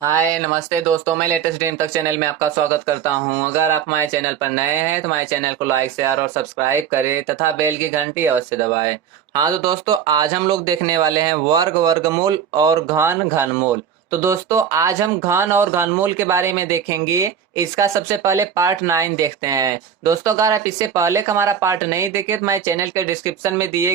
हाय नमस्ते दोस्तों, मैं लेटेस्ट ड्रीम तक चैनल में आपका स्वागत करता हूं। अगर आप हमारे चैनल पर नए हैं तो हमारे चैनल को लाइक शेयर और सब्सक्राइब करें तथा बेल की घंटी अवश्य दबाएं। हाँ तो दोस्तों, आज हम लोग देखने वाले हैं वर्ग, वर्गमूल और घन, घनमूल। तो दोस्तों, आज हम घन और घनमूल के बारे में देखेंगे। इसका सबसे पहले पार्ट 9 देखते हैं। दोस्तों, अगर आप इससे पहले का हमारा पार्ट नहीं देखे तो हमारे चैनल के डिस्क्रिप्शन में दिए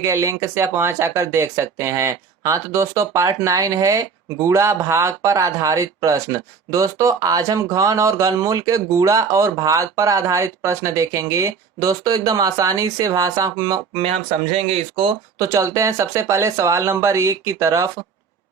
गए लिंक से आप वहां जाकर देख सकते हैं। हाँ तो दोस्तों, पार्ट 9 है गुणा भाग पर आधारित प्रश्न। दोस्तों, आज हम घन और घनमूल के गुणा और भाग पर आधारित प्रश्न देखेंगे। दोस्तों, एकदम आसानी से भाषा में हम समझेंगे इसको। तो चलते हैं सबसे पहले सवाल नंबर 1 की तरफ।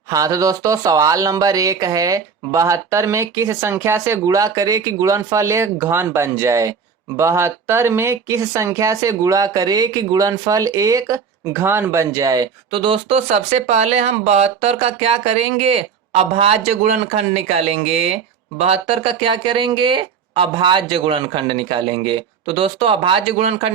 हाँ तो दोस्तों, सवाल नंबर 1 है 72 में किस संख्या से गुणा करे कि गुणनफल एक घन बन जाए। 72 में किस संख्या से गुणा करे कि गुणनफल एक घन बन जाए। तो दोस्तों, सबसे पहले हम 72 का क्या करेंगे, अभाज्य गुणनखंड निकालेंगे। 72 का क्या करेंगे, अभाज्य गुणनखंड निकालेंगे। तो दोस्तों, अभाज्य गुणनखंड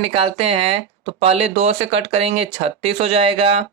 निकालते हैं तो पहले 2 से कट करेंगे 36 हो जाएगा।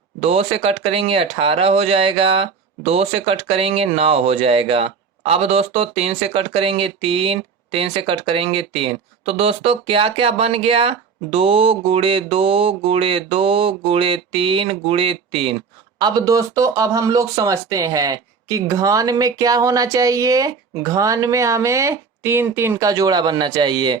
2 से कट करेंगे 18 हो जाएगा। 2 से कट करेंगे 9 हो जाएगा। अब दोस्तों, 3 से कट करेंगे 3, 3 से कट करेंगे 3। तो दोस्तों, क्या क्या बन गया, 2 गुणे 2 गुणे 2 गुणे 3 गुणे 3। अब दोस्तों, अब हम लोग समझते हैं कि घन में क्या होना चाहिए। घन में हमें 3 3 का जोड़ा बनना चाहिए।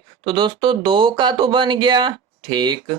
तो दोस्तों, 2 का तो बन गया, ठीक।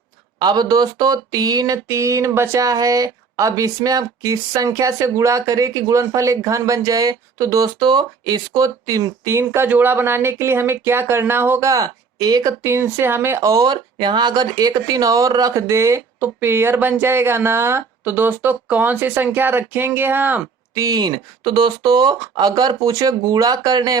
अब दोस्तों, 3 3 बचा है। अब इसमें हम किस संख्या से गुणा करें कि गुणनफल एक घन बन जाए। तो दोस्तों, इसको 3 का जोड़ा बनाने के लिए हमें क्या करना होगा, एक 3 से हमें, और यहाँ अगर एक 3 और रख दे तो पेयर बन जाएगा ना। तो दोस्तों, कौन सी संख्या रखेंगे हम, 3। तो दोस्तों, अगर पूछे गुणा करने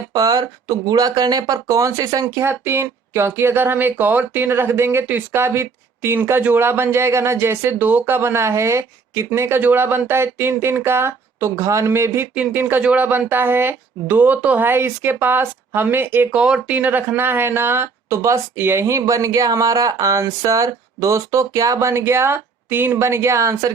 पर, तो गुणा करने पर कौन सी संख्या 3, क्योंकि अगर हम एक और 3 रख देंगे तो इसका भी 3 का जोड़ा बन जाएगा ना। जैसे 2 का बना है, कितने का जोड़ा बनता है, 3 3 का। तो घन में भी 3 3 का जोड़ा बनता है। 2 तो है इसके पास, हमें एक और 3 रखना है ना। तो बस यही बन गया हमारा आंसर। दोस्तों, क्या बन गया, 3 बन गया आंसर।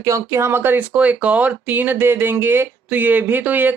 क्योंकि हम अगर इसको एक और 3 दे देंगे तो ये भी तो एक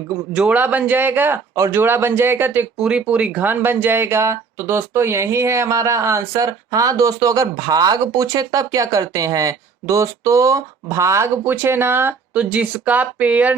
जोड़ा बन जाएगा, और जोड़ा बन जाएगा तो एक पूरी पूरी घन बन जाएगा। तो दोस्तों, यही है हमारा आंसर। हाँ दोस्तों, अगर भाग पूछे तब क्या करते हैं। दोस्तों, भाग पूछे ना तो जिसका पेयर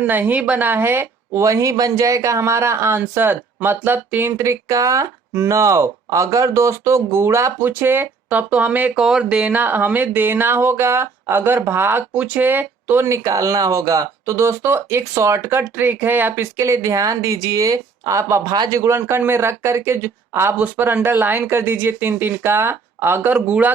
नहीं बना है वही बन जाएगा हमारा आंसर। मतलब 3 त्रिका 9। अगर दोस्तों गुणा पूछे तब तो हमें देना होगा। अगर भाग पूछे तो निकालना होगा। तो दोस्तों, एक शॉर्टकट ट्रिक है, आप इसके लिए ध्यान दीजिए। आप अभाज्य गुणनखंड में रख करके आप उस पर अंडरलाइन कर दीजिए 3 3 का। अगर गुणा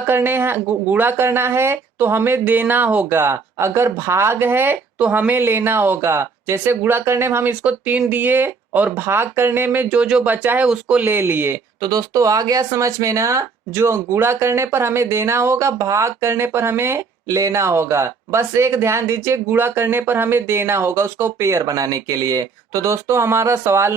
करना है तो हमें देना होगा, अगर भाग है तो हमें लेना होगा। जैसे गुणा करने में हम इसको 3 दिए और भाग करने में जो जो बचा है उसको ले लिए। तो दोस्तों, आ गया समझ में ना। जो गुणा करने पर हमें देना होगा, भाग करने पर हमें लेना होगा। बस एक ध्यान दीजिए, गुणा करने पर हमें देना होगा उसको पेयर बनाने के लिए। तो दोस्तों, हमारा सवाल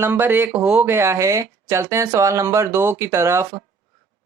नंबर 1 हो गया है। चलते हैं सवाल नंबर 2 की तरफ।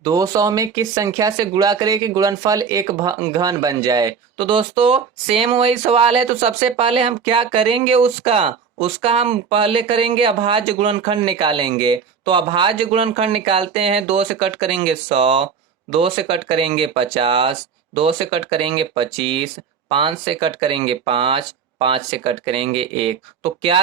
200 में किस संख्या से गुणा करें कि गुणनफल एक घन बन जाए। तो दोस्तों, सेम वही सवाल है। तो सबसे पहले हम क्या करेंगे, उसका उसका हम पहले करेंगे अभाज्य गुणनखंड निकालेंगे। तो अभाज्य गुणनखंड निकालते हैं। 2 से कट करेंगे 100, 2 से कट करेंगे 50, 2 से कट करेंगे 25, 5 से कट करेंगे 5, 5 से कट करेंगे 1। तो क्या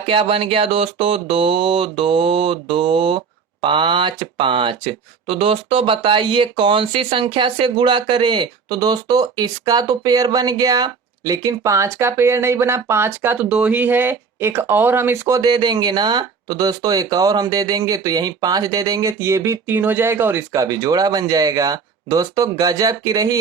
क्या बन गया दोस्तों, 2 2 2 5 5। तो दोस्तों, बताइए कौन सी संख्या से गुणा करें। तो दोस्तों, इसका तो पेयर बन गया, लेकिन 5 का पेयर नहीं बना। 5 का तो 2 ही है, एक और हम इसको दे देंगे ना। तो दोस्तों, एक और हम दे देंगे तो यही 5 दे देंगे तो ये भी 3 हो जाएगा और इसका भी जोड़ा बन जाएगा। दोस्तों, गजब की रही।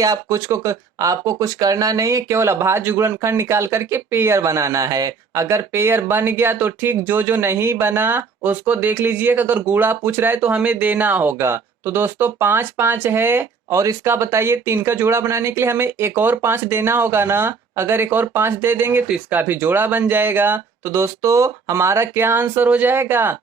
आपको कुछ करना नहीं है, केवल अभाज्य गुणनखंड निकाल करके पेयर बनाना है। अगर पेयर बन गया तो ठीक, जो जो नहीं बना उसको देख लीजिए। अगर गुणा पूछ रहा है तो हमें देना होगा। तो दोस्तों, 5 5 है, और इसका बताइए 3 का जोड़ा बनाने के लिए हमें एक और 5 देना होगा ना। अगर एक और 5 दे देंगे तो इसका भी जोड़ा बन जाएगा। तो दोस्तों, हमारा क्या आंसर हो जाएगा,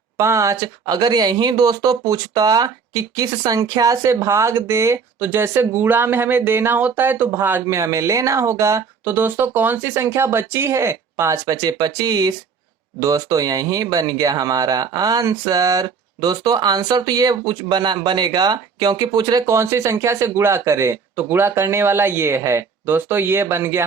5। अगर यही दोस्तों पूछता कि किस संख्या से भाग दे, तो जैसे गुणा में हमें देना होता है तो भाग में हमें लेना होगा। तो दोस्तों कौन सी संख्या बची है? 5 पचे 25। दोस्तों यही बन गया हमारा आंसर। दोस्तों आंसर तो ये बनेगा, क्योंकि पूछ रहे कौन सी संख्या से गुणा करे, तो गुणा करने वाला ये है। दोस्तों ये बन गया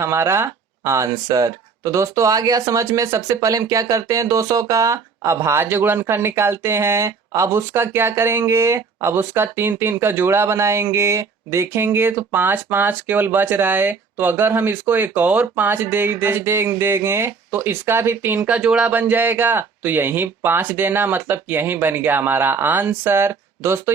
हमारा आंसर। तो दोस्तों आ गया समझ में। सबसे पहले हम क्या करते हैं, 200 का अभाज्य गुणनखंड निकालते हैं। अब उसका क्या करेंगे, अब उसका 3 का जोड़ा बनाएंगे। देखेंगे तो 5 केवल बच रहा है, तो अगर हम इसको एक और 5 देंगे तो इसका भी 3 का जोड़ा बन जाएगा। तो यही 5 देना, मतलब कि यही बन गया हमारा आंसर। दोस्तों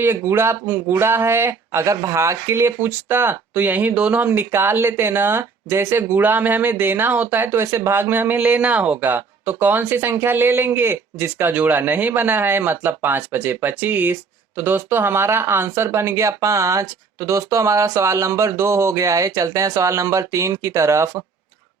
ये गुणा गुणा है, अगर भाग के लिए पूछता तो यही दोनों हम निकाल लेते ना। जैसे गुणा में हमें देना होता है तो ऐसे भाग में हमें लेना होगा। तो कौन सी संख्या ले लेंगे? जिसका जोड़ा नहीं बना है, मतलब 5 पचे 25। तो दोस्तों हमारा आंसर बन गया 5। तो दोस्तों हमारा सवाल नंबर 2 हो गया है। चलते हैं सवाल नंबर 3 की तरफ।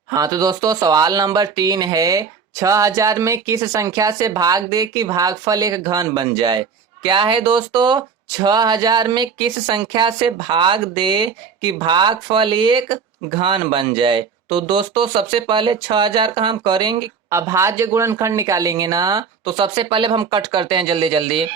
हाँ तो दोस्तों सवाल नंबर 3 है, 6000 में किस संख्या से भाग दे कि भागफल एक घन बन जाए। क्या है दोस्तों? 6000 में किस संख्या से भाग दे कि भागफल एक घन बन जाए। तो दोस्तों सबसे पहले 6000 का हम करेंगे अभाज्य गुणनखंड निकालेंगे ना। तो सबसे पहले हम कट करते हैं जल्दी जल्दी।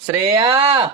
श्रेया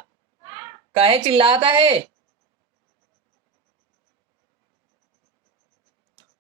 काहे चिल्लाता है?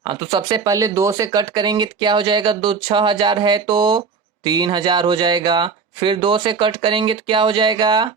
हाँ तो सबसे पहले 2 से कट करेंगे तो क्या हो जाएगा, 6000 है तो 3000 हो जाएगा। फिर 2 से कट करेंगे तो क्या हो जाएगा,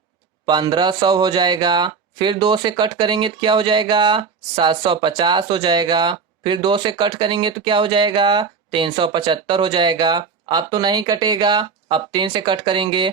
1500 हो जाएगा। फिर 2 से कट करेंगे तो क्या हो जाएगा, 750 हो जाएगा। फिर 2 से कट करेंगे तो क्या हो जाएगा, 375 हो जाएगा। अब तो नहीं कटेगा, अब 3 से कट करेंगे।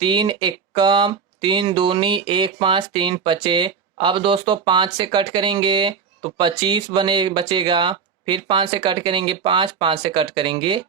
3 एकम 3 दूनी 1 5 3 पचे। अब दोस्तों 5 से कट करेंगे तो 25 बचेगा। फिर 5 से कट करेंगे 5, 5 से कट करेंगे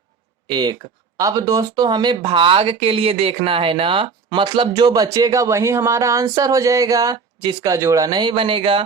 1। अब दोस्तों हमें भाग के लिए देखना है ना, मतलब जो बचेगा वही हमारा आंसर हो जाएगा, जिसका जोड़ा नहीं बनेगा।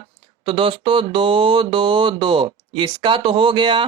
तो दोस्तों 2 2 2 इसका तो हो गया।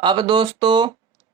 अब दोस्तों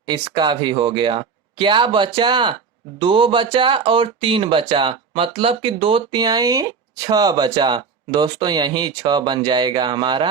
इसका भी हो गया। क्या बचा? 2 बचा और 3 बचा, मतलब कि 2 तिहाई 6 बचा। दोस्तों यही 6 बन जाएगा हमारा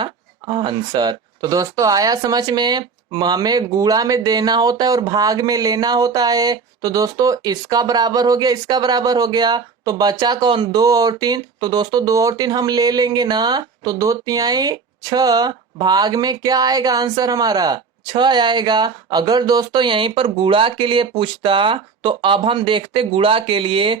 आंसर। तो दोस्तों आया समझ में। हमें गुणा में देना होता है और भाग में लेना होता है। तो दोस्तों इसका बराबर हो गया, इसका बराबर हो गया, तो बचा कौन, 2 और 3। तो दोस्तों 2 और 3 हम ले लेंगे ना। तो 2 तिहाई 6, भाग में क्या आएगा आंसर हमारा, 6 आएगा। अगर दोस्तों यहीं पर गुणा के लिए पूछता तो अब हम देखते गुणा के लिए।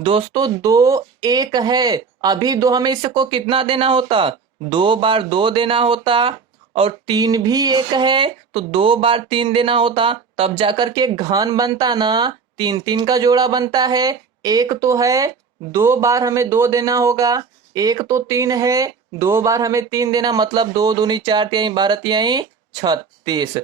दोस्तों 2 1 है, अभी 2 हमें इसको कितना देना होता, 2 बार 2 देना होता। और 3 भी 1 है तो 2 बार 3 देना होता, तब जाकर के घन बनता ना। 3 3 का जोड़ा बनता है। एक तो है 2 बार हमें 2 देना होगा, एक तो 3 है 2 बार हमें 3 देना, मतलब 2 दूनी 4 तिहाई 12 तिहाई 36।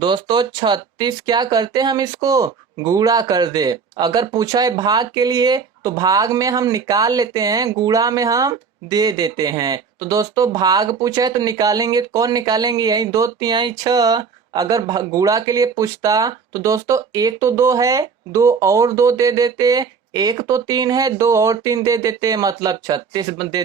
दोस्तों 36 क्या करते हैं हम इसको गुणा कर दे। अगर पूछा है भाग के लिए तो भाग में हम निकाल लेते हैं, गुणा में हम दे देते हैं। तो दोस्तों भाग पूछा है तो निकालेंगे, तो कौन निकालेंगे, यही 2 तिहाई 6। अगर गुणा के लिए पूछता तो दोस्तों एक तो 2 है, 2 और 2 दे देते। एक तो 3 है, 2 और 3 दे देते, मतलब 36 दे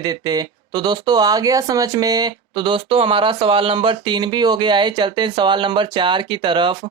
देते। तो दोस्तों आ गया समझ में। तो दोस्तों हमारा सवाल नंबर 3 भी हो गया है। चलते हैं सवाल नंबर 4 की तरफ।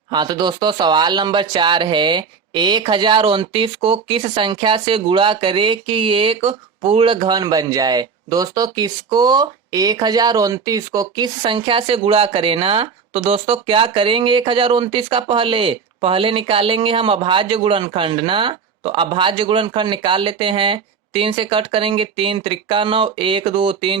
हाँ तो दोस्तों सवाल नंबर 4 है, 1029 को किस संख्या से गुणा करे कि एक पूर्ण घन बन जाए। दोस्तों किसको, 1029 को किस संख्या से गुणा करे ना। तो दोस्तों क्या करेंगे, 1029 का पहले निकालेंगे हम अभाज्य गुणनखंड ना। तो अभाज्य गुणनखंड निकाल लेते हैं। 3 से कट करेंगे, 3 त्रिका 9, 1 2 3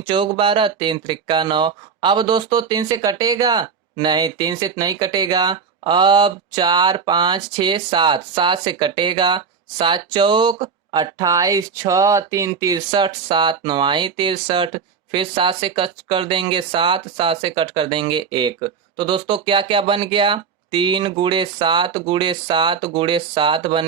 चौक 12, 3 त्रिका 9। अब दोस्तों 3 से कटेगा नहीं, 3 से नहीं कटेगा। अब 4 5 6 7, 7 से कटेगा, 7 चौक 28, 6 3 63, 7 9 63। फिर 7 से कट कर देंगे 7, 7 से कट कर देंगे 1। तो दोस्तों क्या क्या बन गया, 3 गुणे 7 गुणे 7 गुणे 7 बन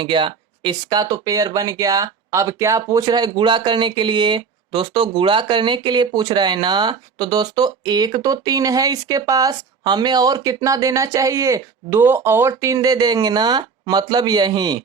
गया। इसका तो पेयर बन गया। अब क्या पूछ रहा है गुणा करने के लिए, दोस्तों गुणा करने के लिए पूछ रहा है ना। तो दोस्तों एक तो 3 है इसके पास, हमें और कितना देना चाहिए, 2 और 3 दे देंगे ना, मतलब यही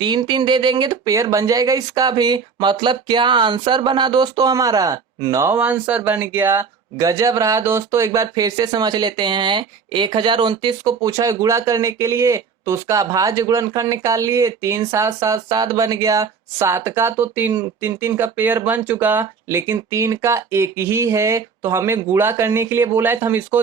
3 3 दे देंगे तो पेयर बन जाएगा इसका भी। मतलब क्या आंसर बना दोस्तों हमारा? 9 आंसर बन गया। गजब रहा दोस्तों। एक बार फिर से समझ लेते हैं। 1029 को पूछा है गुणा करने के लिए, तो उसका अभाज्य गुणनखंड निकाल लिए। 3 7 7 7 बन गया। 7 का तो 3 3 का पेयर बन चुका, लेकिन 3 का एक ही है, तो हमें गुणा करने के लिए बोला है, तो हम इसको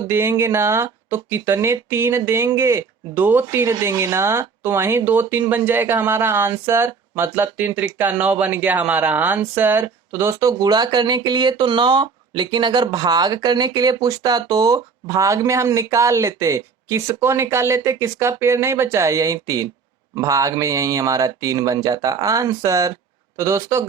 देंगे ना। तो कितने 3 देंगे? 2 3 देंगे ना, तो वहीं 2 3 बन जाएगा हमारा आंसर। मतलब 3 त्रिका 9 बन गया हमारा आंसर। तो दोस्तों गुणा करने के लिए तो 9, लेकिन अगर भाग करने के लिए पूछता तो भाग में हम निकाल लेते। किसको निकाल लेते? किसका पेड़ नहीं बचा है? यही 3। भाग में यही हमारा 3 बन जाता आंसर। तो दोस्तों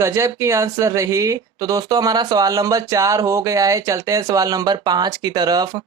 गजब की आंसर रही। तो दोस्तों हमारा सवाल नंबर 4 हो गया है। चलते हैं सवाल नंबर 5 की तरफ।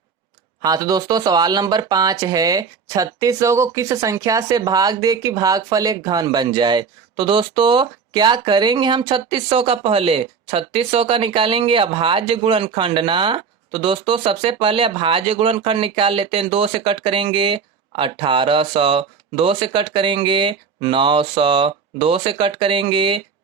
हाँ तो दोस्तों सवाल नंबर 5 है, 3600 को किस संख्या से भाग दे कि भागफल एक घन बन जाए। तो दोस्तों क्या करेंगे हम? 3600 का पहले 3600 का निकालेंगे अभाज्य गुणनखंड ना। तो दोस्तों सबसे पहले अभाज्य गुणनखंड निकाल लेते हैं। 2 से कट करेंगे 1800, 2 से कट करेंगे 900, 2 से कट करेंगे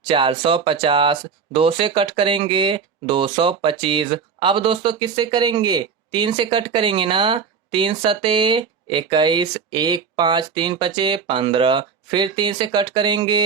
450, 2 से कट करेंगे 225। अब दोस्तों किससे करेंगे? 3 से कट करेंगे ना। 3 सते 21, 1 5 3 पचे 15। फिर 3 से कट करेंगे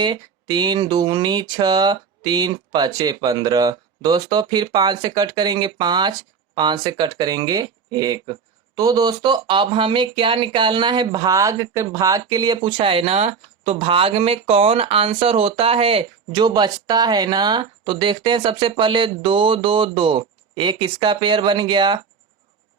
3 दूनी 6, 3 पचे 15। दोस्तों फिर 5 से कट करेंगे 5, 5 से कट करेंगे 1। तो दोस्तों अब हमें क्या निकालना है? भाग के लिए पूछा है ना। तो भाग में कौन आंसर होता है जो बचता है ना। तो देखते हैं। सबसे पहले 2 2 2, एक इसका पेयर बन गया।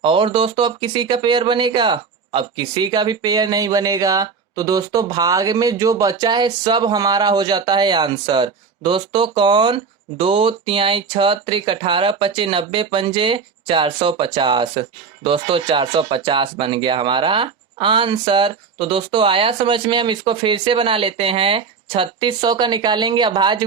और दोस्तों अब किसी का पेयर बनेगा? अब किसी का भी पेयर नहीं बनेगा। तो दोस्तों भाग में जो बचा है सब हमारा हो जाता है आंसर। दोस्तों कौन? 2 तिहाई 6 त्रिक 18 पचे 90 पंजे 450। दोस्तों 450 बन गया हमारा आंसर। तो दोस्तों आया समझ में? हम इसको फिर से बना लेते हैं। 3600 का निकालेंगे अभाज्य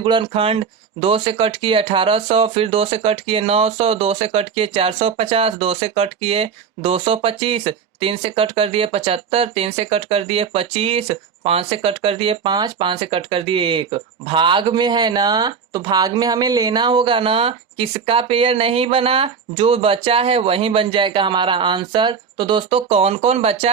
गुणनखंड। 2 से कट किए 1800, फिर 2 से कट किए 900, 2 से कट किए 450, 2 से कट किए 225, 3 से कट कर दिए 75, 3 से कट कर दिए 25, 5 से कट कर दिए 5, 5 से कट कर दिए 1। भाग में है ना, तो भाग में हमें लेना होगा ना। किसका पेयर नहीं बना? जो बचा है वही बन जाएगा हमारा आंसर। तो दोस्तों कौन कौन बचा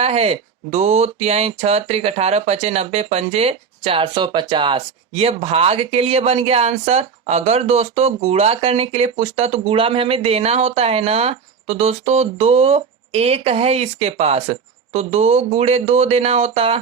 है? 2 3 6 त्रिक 18 पचे 90 पंजे 450। ये भाग के लिए बन गया आंसर। अगर दोस्तों गुणा करने के लिए पूछता तो गुणा में हमें देना होता है ना। तो दोस्तों 2 1 है इसके पास, तो 2 गुणे 2 देना होता।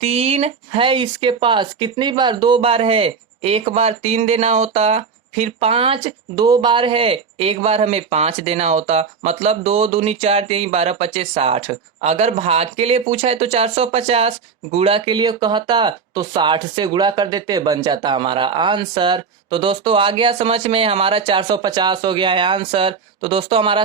3 है इसके पास, कितनी बार? 2 बार है, एक बार 3 देना होता। फिर 5 2 बार है, एक बार हमें 5 देना होता। मतलब 2 दूनी 4 3 12 पचे 60। अगर भाग के लिए पूछा है तो 450, गुणा के लिए कहता तो 60 से गुणा कर देते, बन जाता हमारा आंसर। तो दोस्तों आ गया समझ में? हमारा 450 हो गया है आंसर। तो दोस्तों हमारा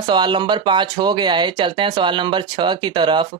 सवाल नंबर 5 हो गया है। चलते हैं सवाल नंबर 6 की तरफ।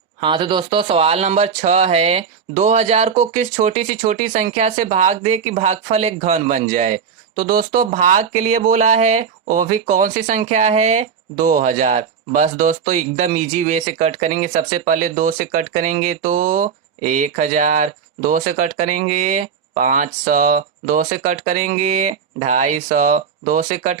हाँ तो दोस्तों सवाल नंबर 6 है, 2000 को किस छोटी सी छोटी संख्या से भाग दे कि भागफल एक घन बन जाए। तो दोस्तों भाग के लिए बोला है, वो भी कौन सी संख्या है? 2000। बस दोस्तों एकदम इजी वे से कट करेंगे। सबसे पहले 2 से कट करेंगे तो 1000, 2 से कट करेंगे 500, 2 से कट करेंगे 250, 2 से कट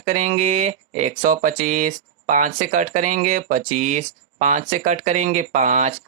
करेंगे 125, 5 से कट करेंगे 25, 5 से कट करेंगे 5,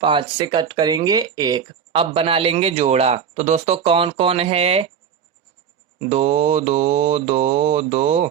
5 से कट करेंगे 1। अब बना लेंगे जोड़ा। तो दोस्तों कौन कौन है? 2 2 2 2,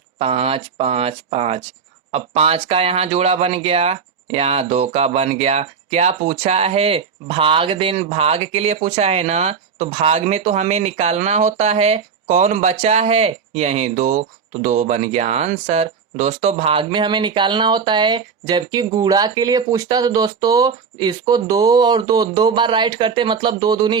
5 5 5। अब 5 का यहाँ जोड़ा बन गया, यहाँ 2 का बन गया। क्या पूछा है? भाग के लिए पूछा है ना। तो भाग में तो हमें निकालना होता है। कौन बचा है? यही 2, तो 2 बन गया आंसर। दोस्तों भाग में हमें निकालना होता है, जबकि गुणा के लिए पूछता तो दोस्तों इसको 2 और 2 2 बार राइट करते, मतलब 2 दूनी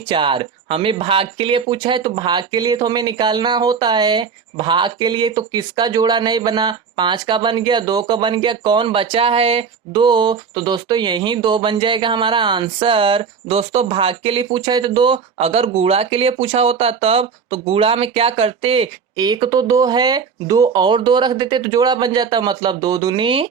4। हमें भाग के लिए पूछा है तो भाग के लिए तो हमें निकालना होता है। भाग के लिए तो किसका जोड़ा नहीं बना? 5 का बन गया, 2 का बन गया, कौन बचा है? 2। तो दोस्तों यही 2 बन जाएगा हमारा आंसर। दोस्तों भाग के लिए पूछा है तो 2। अगर गुणा के लिए पूछा होता तब तो गुणा में क्या करते? एक तो 2 है, 2 और 2 रख देते तो जोड़ा बन जाता, मतलब 2 दूनी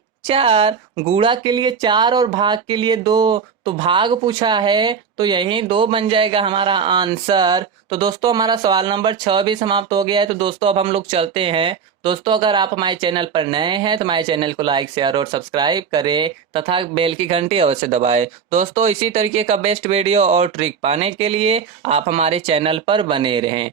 4। गुणा के लिए 4 और भाग के लिए 2, तो भाग पूछा है तो यही 2 बन जाएगा हमारा आंसर। तो दोस्तों हमारा सवाल नंबर 6 भी समाप्त हो गया है। तो दोस्तों अब हम लोग चलते हैं। दोस्तों अगर आप हमारे चैनल पर नए हैं तो हमारे चैनल को लाइक शेयर और सब्सक्राइब करें तथा बेल की घंटी अवश्य दबाएं। दोस्तों इसी तरीके का बेस्ट वीडियो और ट्रिक पाने के लिए आप हमारे चैनल पर बने रहें।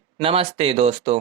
नमस्ते दोस्तों।